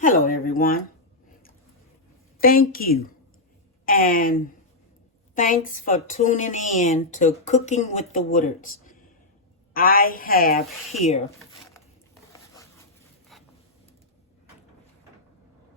Hello, everyone. Thank you. And thanks for tuning in to Cooking with the Woodards. I have here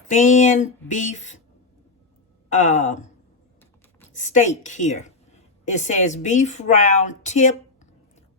thin beef steak here. It says beef round tip.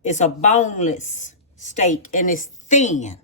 It's a boneless steak and it's thin.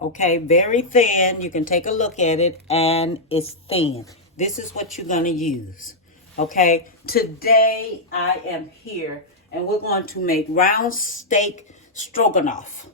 Okay, very thin. You can take a look at it and it's thin. This is what you're going to use. Okay, today I am here and we're going to make round steak stroganoff.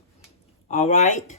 All right,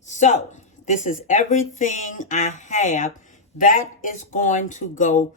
so this is everything I have that is going to go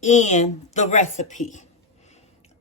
in the recipe.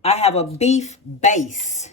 I have a beef base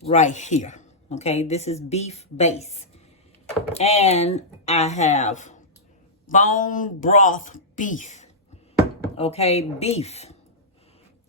right here. Okay, this is beef base. And I have bone broth beef. Okay, beef.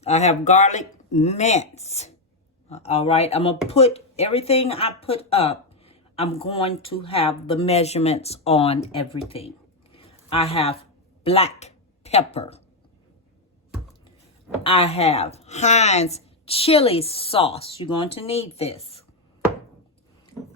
I have garlic mince. All right, I'm going to put everything I put up. I'm going to have the measurements on everything. I have black pepper. I have Heinz chili sauce. You're going to need this.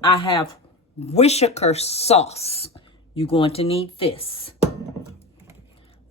I have Worcestershire sauce. You're going to need this.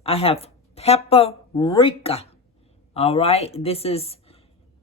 I have paprika. All right, this is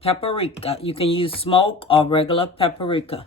paprika. You can use smoked or regular paprika.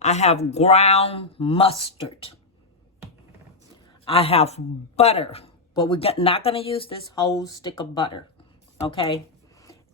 I have ground mustard. I have butter, but we're not going to use this whole stick of butter. Okay,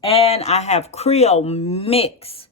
and I have Creole mix.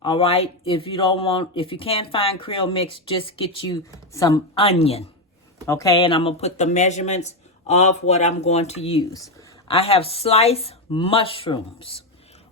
All right, if you can't find Creole mix, just get you some onion. Okay, and I'm gonna put the measurements of what I'm going to use. I have sliced mushrooms.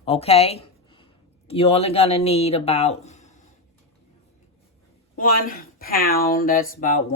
Okay, you're only gonna need about 1 pound. That's about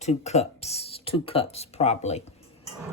2 cups. 2 cups probably.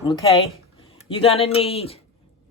Okay, you're gonna need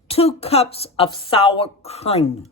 2 cups of sour cream.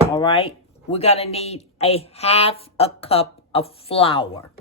All right. We're going to need a half a cup of flour.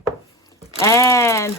And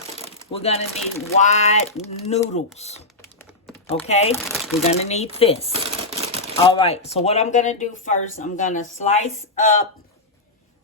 we're going to need wide noodles. Okay. We're going to need this. All right. So what I'm going to do first, I'm going to slice up.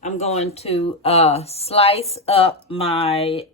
I'm going to slice up my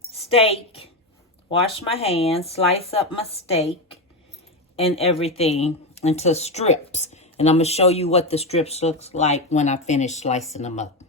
steak. Wash my hands. Slice up my steak and everything into strips. And I'm going to show you what the strips looks like when I finish slicing them up.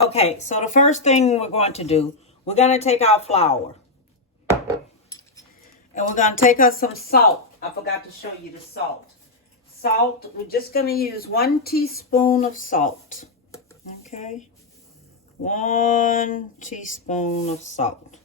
Okay, so the first thing we're going to do, we're going to take our flour. And we're going to take us some salt. I forgot to show you the salt. Salt, we're just going to use 1 teaspoon of salt. Okay. 1 teaspoon of salt.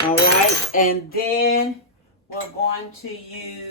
All right, and then we're going to use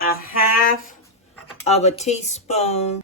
a half of a teaspoon.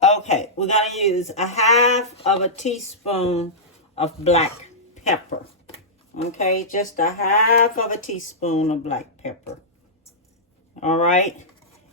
Okay, we're going to use a half of a teaspoon of black pepper. Okay, just a half of a teaspoon of black pepper. All right.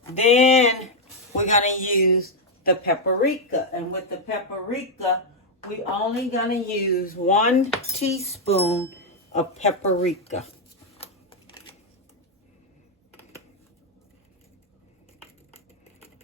Then we're going to use the paprika. And with the paprika, we're only going to use 1 teaspoon of paprika.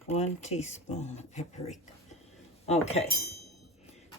One teaspoon of paprika. Okay.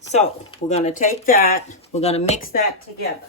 So we're going to take that. We're going to mix that together.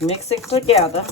Mix it together.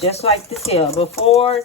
Just like this here. Before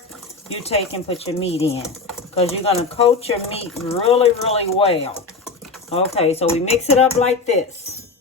you take and put your meat in. Because you're going to coat your meat really, really well. Okay. So we mix it up like this.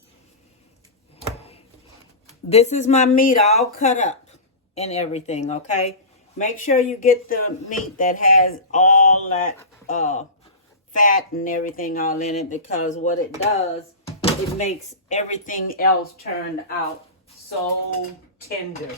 This is my meat all cut up and everything. Okay. Make sure you get the meat that has all that fat and everything all in it, because what it does, it makes everything else turn out so tender.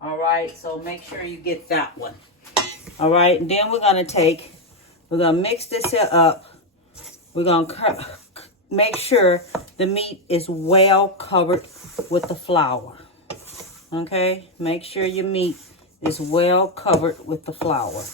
All right, so make sure you get that one. All right, and then we're going to mix this up. We're going to make sure the meat is well covered with the flour. Okay, make sure your meat is well covered with the flour.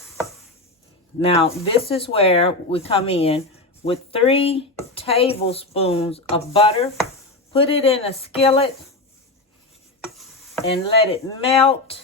Now, this is where we come in with 3 tablespoons of butter. Put it in a skillet and let it melt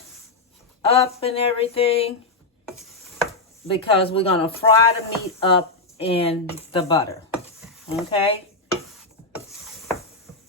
up and everything, because we're going to fry the meat up in the butter. Okay?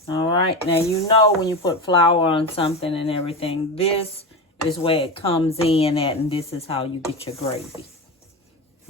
All right. Now, you know when you put flour on something and everything, this is where it comes in at, and this is how you get your gravy.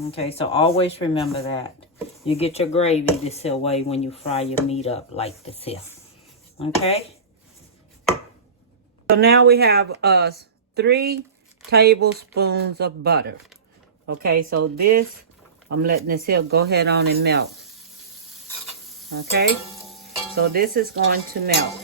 Okay, so always remember that. You get your gravy this here way when you fry your meat up like this here. Okay? So now we have 3 tablespoons of butter. Okay, so this, I'm letting this here go ahead on and melt. Okay? So this is going to melt.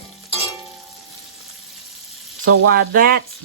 So while that's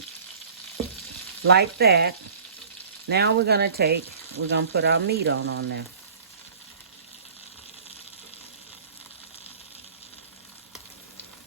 like that, now we're going to put our meat on there.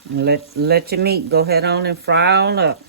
And let your meat go ahead on and fry on up.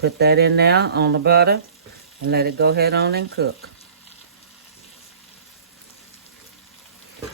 Put that in there on the butter and let it go ahead on and cook.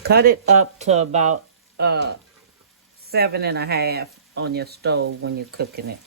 Cut it up to about 7.5 on your stove when you're cooking it.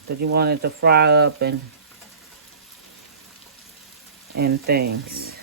Because you want it to fry up and things.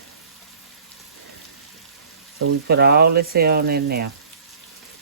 So we put all this here on in there.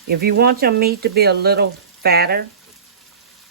If you want your meat to be a little fatter,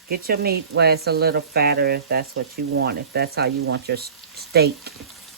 get your meat where it's a little fatter if that's what you want. If that's how you want your steak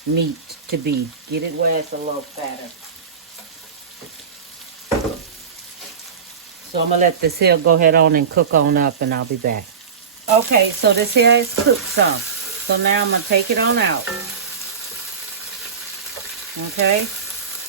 meat to be. Get it where it's a little fatter. So I'm going to let this here go ahead on and cook on up, and I'll be back. Okay, so this here is cooked some. So now I'm going to take it on out. Okay?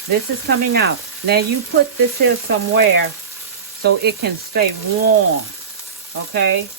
This is coming out. Now you put this here somewhere so it can stay warm. Okay?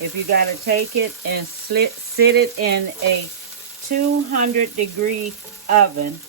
If you got to take it and sit it in a 200-degree oven,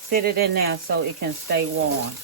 sit it in there so it can stay warm.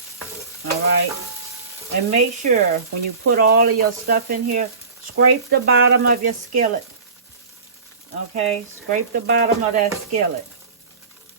All right? And make sure when you put all of your stuff in here, scrape the bottom of your skillet. Okay? Scrape the bottom of that skillet.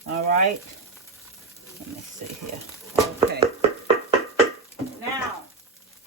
All right? Let me see here. Okay. Now,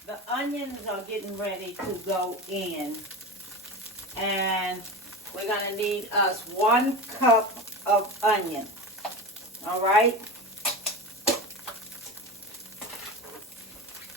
the onions are getting ready to go in. And we're going to need us 1 cup of onion. All right?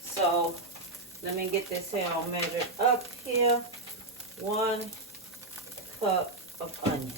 So, let me get this here all measured up here. 1 cup of onion.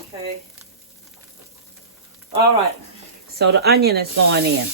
Okay? All right. So, the onion is going in.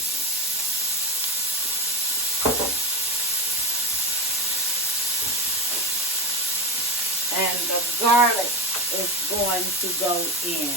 And the garlic is going to go in.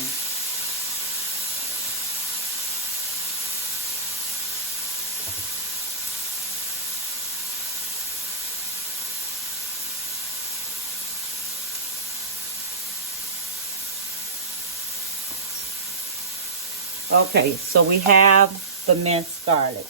Okay, so we have the minced garlic.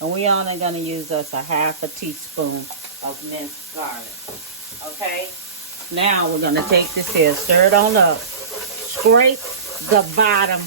And we only going to use us a 1/2 teaspoon of minced garlic. Okay? Now we're going to take this here, stir it on up. Scrape the bottom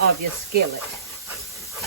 of your skillet.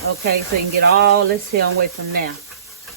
Okay, so you can get all this here away from there.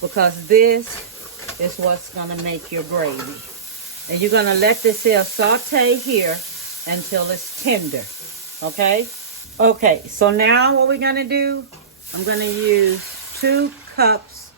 Because this is what's going to make your gravy. And you're going to let this here saute here until it's tender. Okay? Okay, so now what we're going to do, I'm going to use 2 cups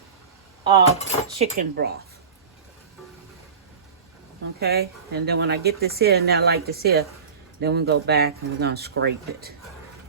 of chicken broth. Okay, and then when I get this here and now like this here, then we go back and we're going to scrape it.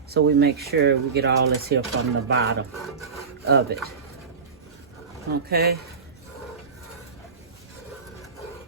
So we make sure we get all this here from the bottom of it. Okay.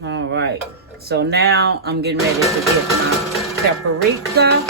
All right. So now I'm getting ready to get my paprika.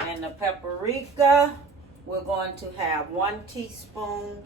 And the paprika, we're going to have 1 teaspoon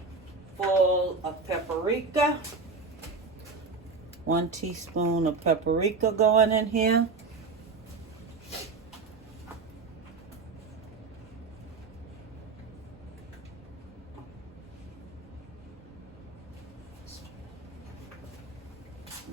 full of paprika. 1 teaspoon of paprika going in here.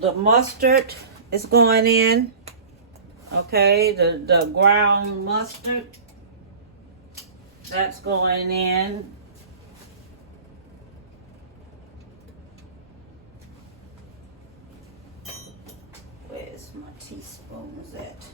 The mustard is going in. Okay, the ground mustard, that's going in. Where's my teaspoons at?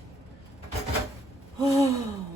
Oh.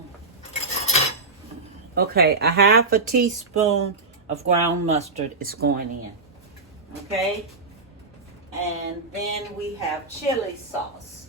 Okay, a half a teaspoon of ground mustard is going in. Okay? And then we have chili sauce.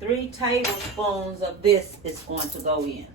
3 tablespoons of this is going to go in.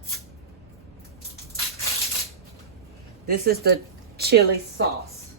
This is the chili sauce.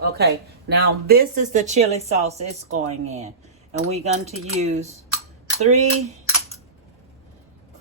Okay, now this is the chili sauce it's going in. And we're going to use 3,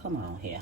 come on here.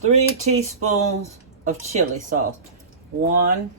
3 teaspoons of chili sauce. 1,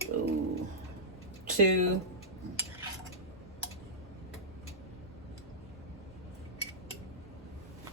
2,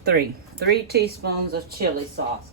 3. 3 teaspoons of chili sauce.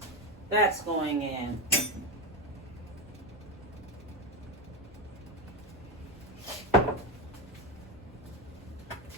That's going in.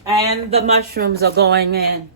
And the mushrooms are going in.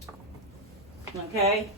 Okay?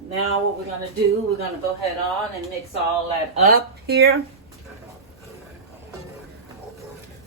Now what we're going to do, we're going to go ahead on and mix all that up here.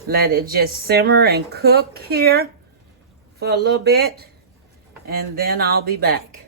Let it just simmer and cook here for a little bit. And then I'll be back.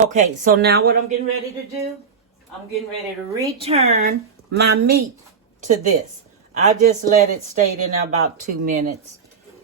Okay, so now what I'm getting ready to do, I'm getting ready to return my meat to this. I just let it stay in there about 2 minutes.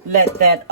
Let that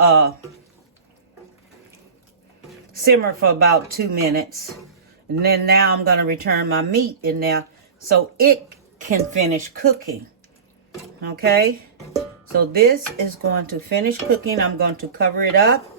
simmer for about 2 minutes. And then now I'm going to return my meat in there so it can finish cooking. Okay? So this is going to finish cooking. I'm going to cover it up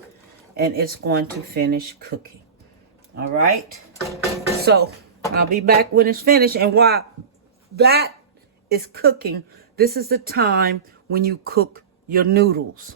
and it's going to finish cooking. All right? So I'll be back when it's finished. And while that is cooking, this is the time when you cook your noodles.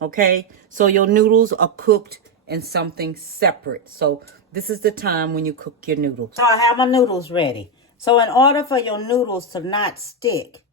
Okay? So your noodles are cooked in something separate. So this is the time when you cook your noodles. So I have my noodles ready. So in order for your noodles to not stick,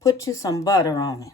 put you some butter on it.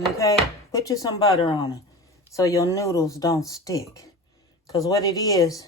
Okay? Put you some butter on it so your noodles don't stick. Because what it is,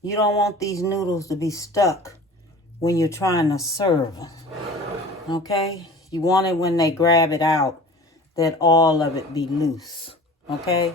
you don't want these noodles to be stuck when you're trying to serve them. Okay? You want it when they grab it out that all of it be loose. Okay?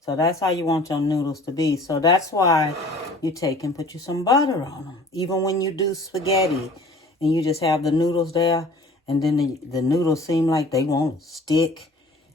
So that's how you want your noodles to be. So that's why you take and put you some butter on them. Even when you do spaghetti and you just have the noodles there and then the noodles seem like they won't stick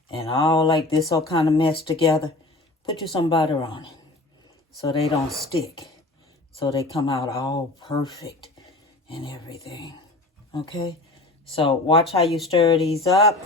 and all like this all kind of meshed together, put you some butter on it so they don't stick. So they come out all perfect and everything. Okay? So watch how you stir these up.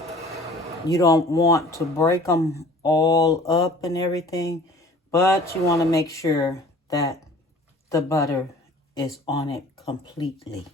You don't want to break them all up and everything, but you want to make sure that the butter is on it completely.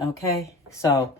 Okay? So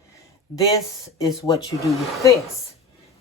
this is what you do with this.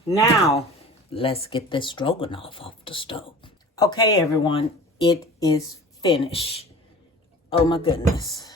Now, let's get this stroganoff off the stove. Okay, everyone, it is finished. Oh my goodness.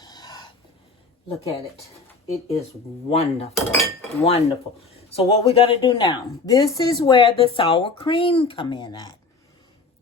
Look at it. It is wonderful. Wonderful. So what we're going to do now, this is where the sour cream come in at.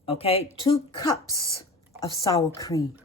Okay, 2 cups of sour cream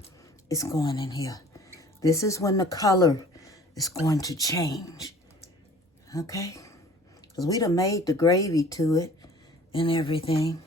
is going in here. This is when the color is going to change. Okay, because we done made the gravy to it and everything.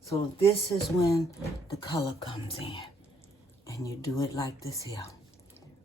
So this is when the color comes in. And you do it like this here.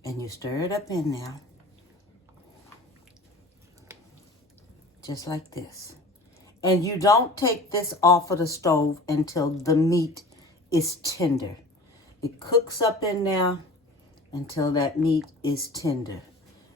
And you stir it up in there. Just like this. And you don't take this off of the stove until the meat is tender. It cooks up in there until that meat is tender.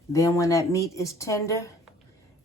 Then when that meat is tender,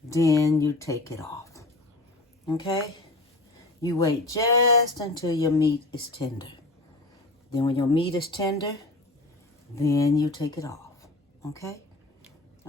then you take it off. Okay? You wait just until your meat is tender. Then when your meat is tender, then you take it off. Okay?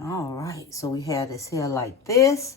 All right. So we have this here like this.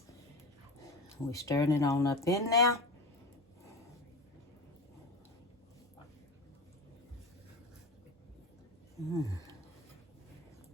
We're stirring it on up in there.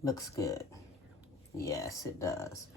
Looks good. Yes, it does.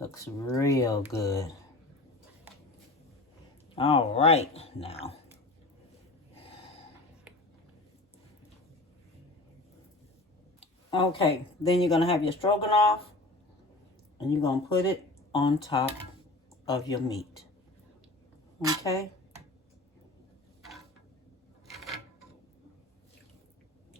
Looks real good. All right, now. Okay, then you're going to have your stroganoff, and you're going to put it on top of your meat. Okay?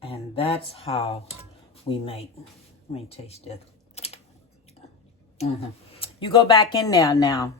And that's how we make. Let me taste this. You go back in there now,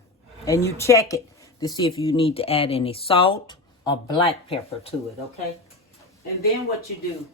and you check it to see if you need to add any salt or black pepper to it, okay? And then what you do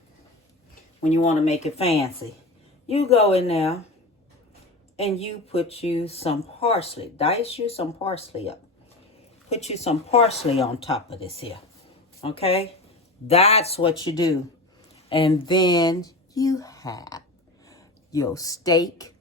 when you want to make it fancy, you go in there and you put you some parsley. Dice you some parsley up. Put you some parsley on top of this here, okay? That's what you do. And then you have your steak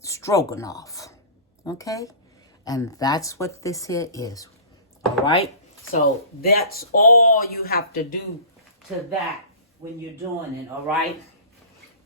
stroganoff, okay? And that's what this here is, all right? So that's all you have to do to that when you're doing it, all right?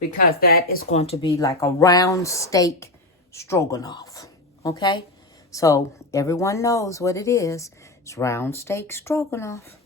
Because that is going to be like a round steak stroganoff, okay? So everyone knows what it is. It's round steak stroganoff,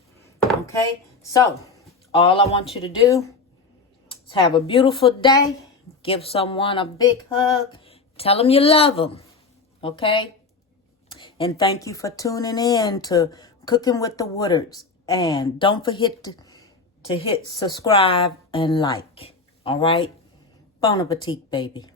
okay? So all I want you to do is have a beautiful day. Give someone a big hug. Tell them you love them, okay? And thank you for tuning in to Cooking with the Woodards. And don't forget to hit subscribe and like. All right? Bon appetit, baby.